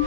Good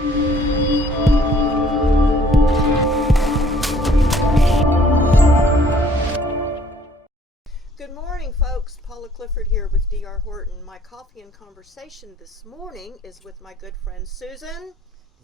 morning, folks. Paula Clifford here with D.R. Horton. My coffee and conversation this morning is with my good friend Susan.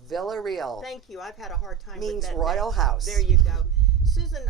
Villarreal. Thank you. I've had a hard time Means with that Royal name. House. There you go. Susan,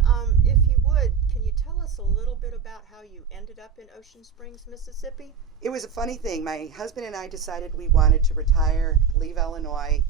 if you would, can you tell us a little bit about how you ended up in Ocean Springs, Mississippi? It was a funny thing. My husband and I decided we wanted to retire, leave Illinois,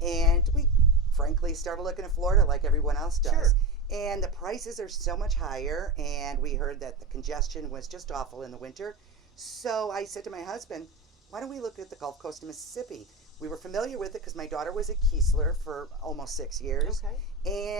and we frankly started looking at Florida like everyone else does. Sure. And the prices are so much higher, and we heard that the congestion was just awful in the winter. So I said to my husband, why don't we look at the Gulf Coast of Mississippi? We were familiar with it because my daughter was at Keesler for almost 6 years. Okay.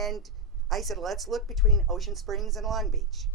And I said, let's look between Ocean Springs and Long Beach.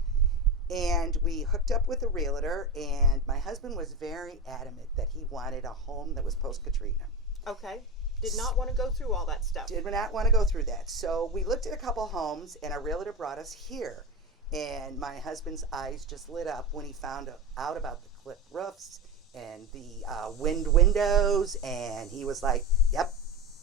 And we hooked up with a realtor, and my husband was very adamant that he wanted a home that was post-Katrina. Okay. Did not want to go through all that stuff. Did not want to go through that. So we looked at a couple homes, and our realtor brought us here. And my husband's eyes just lit up when he found out about the clip roofs and the wind windows, and he was like, yep,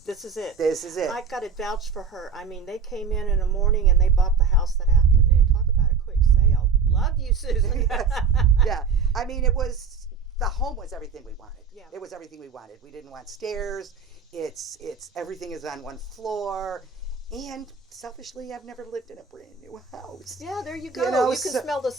This is it. this is it. I got it vouched for her. I mean, they came in the morning and they bought the house that afternoon. Talk about a quick sale. Love you, Susan. Yes. Yeah. I mean, the home was everything we wanted. Yeah. It was everything we wanted. We didn't want stairs. It's everything is on one floor. And selfishly, I've never lived in a brand new house. Yeah, there you go. You know, You can smell the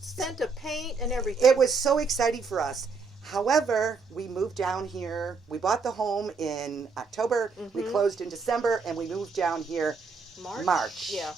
scent of paint and everything. It was so exciting for us. However, we moved down here. We bought the home in October. We closed in December, and we moved down here March. Yeah.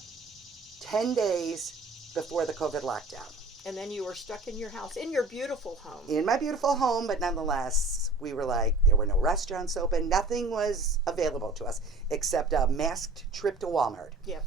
10 days before the COVID lockdown. And then you were stuck in your house, in your beautiful home. In my beautiful home, but nonetheless, we were like, there were no restaurants open. Nothing was available to us except a masked trip to Walmart. Yeah.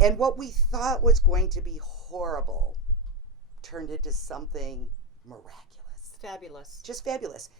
And what we thought was going to be horrible turned into something miraculous. Fabulous. Just fabulous.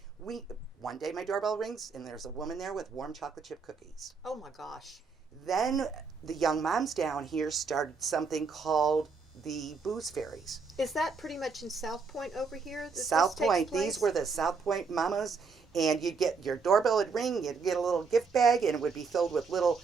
One day my doorbell rings and there's a woman there with warm chocolate chip cookies. Oh my gosh. Then the young moms down here started something called the Booze Fairies. Is that pretty much in South Point over here? South Point. These were the South Point mamas, and you'd get your doorbell would ring, you'd get a little gift bag, and it would be filled with little,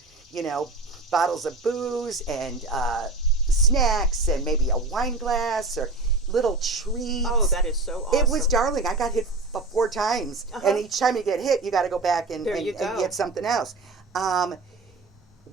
bottles of booze and snacks and maybe a wine glass or little treats. Oh, that is so awesome. It was darling. I got hit 4 times, and each time you get hit, you got to go back and get something else.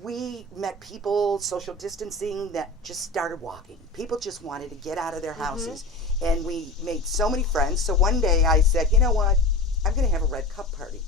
We met people, social distancing, that just started walking. People just wanted to get out of their houses. And we made so many friends. So one day I said, you know what? I'm going to have a red cup party.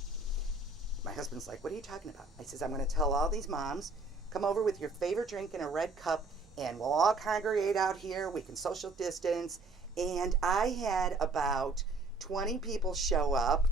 My husband's like, what are you talking about? I says, I'm going to tell all these moms, come over with your favorite drink and a red cup, and we'll all congregate out here. We can social distance. And I had about 20 people show up.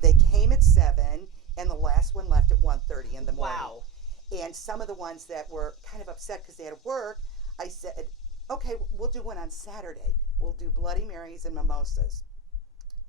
They came at 7, and the last one left at 1:30 in the morning. Wow. And some of the ones that were kind of upset because they had to work, I said, okay, we'll do one on Saturday. We'll do Bloody Marys and mimosas.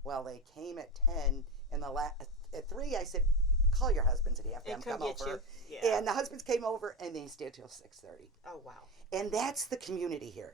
Well, they came at 10, and at 3, I said, call your husbands and have them come over. Yeah. And the husbands came over, and they stayed till 6:30. Oh, wow. And that's the community here.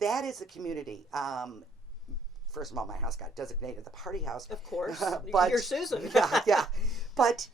That is the community. First of all, my house got designated the party house. Of course. But, you're Susan. yeah. But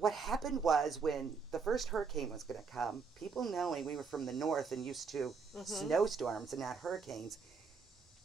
what happened was when the first hurricane was going to come, people knowing we were from the north and used to snowstorms and not hurricanes,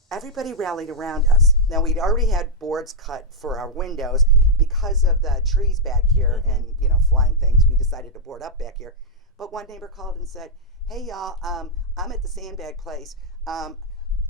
everybody rallied around us. Now, we'd already had boards cut for our windows because of the trees back here and, flying things. We decided to board up back here. But one neighbor called and said, hey, y'all, I'm at the sandbag place. How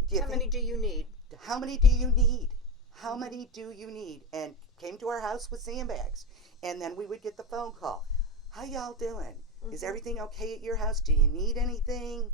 many do you need? How many do you need? How many do you need? And came to our house with sandbags. And then we would get the phone call. How y'all doing? Is everything okay at your house? Do you need anything?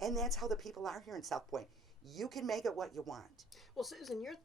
And that's how the people are here in South Point. You can make it what you want. Well, Susan, you're,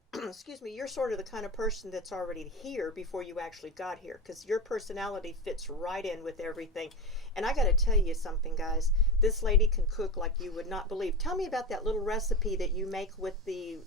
you're sort of the kind of person that's already here before you actually got here, because your personality fits right in with everything. And I got to tell you something, guys. This lady can cook like you would not believe. Tell me about that little recipe that you make with the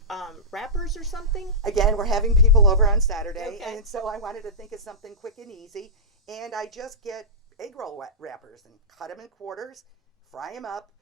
wrappers or something. Again, we're having people over on Saturday, Okay. and so I wanted to think of something quick and easy. And I just get egg roll wrappers and cut them in quarters, fry them up,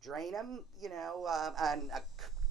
drain them, on a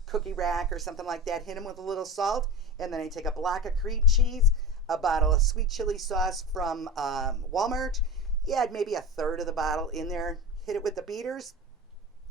cookie rack or something like that, hit them with a little salt, and then I take a block of cream cheese, a bottle of sweet chili sauce from Walmart. You add maybe a third of the bottle in there. Hit it with the beaters,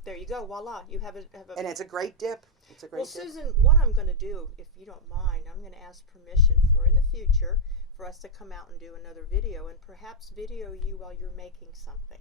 There you go. Voila. You have a and it's a great dip. It's a great Well, dip. Susan, what I'm going to do, if you don't mind, I'm going to ask permission for in the future for us to come out and do another video and perhaps video you while you're making something.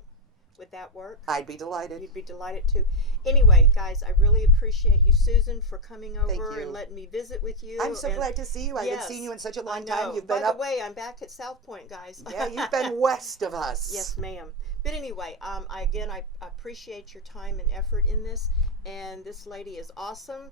Would that work? I'd be delighted. You'd be delighted to. Anyway, guys, I really appreciate you, Susan, for coming over you. and letting me visit with you. I'm so and glad to see you. I haven't yes, seen you in such a I long know. time. You've By been the up. way, I'm back at South Point, guys. Yeah, you've been west of us. Yes, ma'am. But anyway, I appreciate your time and effort in this. And this lady is awesome.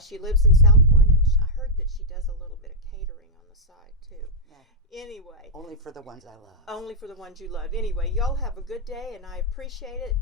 She lives in South Point, and I heard that she does a little bit of catering on the side too. Yeah. Anyway, Only for the ones I love. only for the ones you love. Anyway, y'all have a good day, and I appreciate it.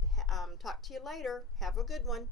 Talk to you later. Have a good one.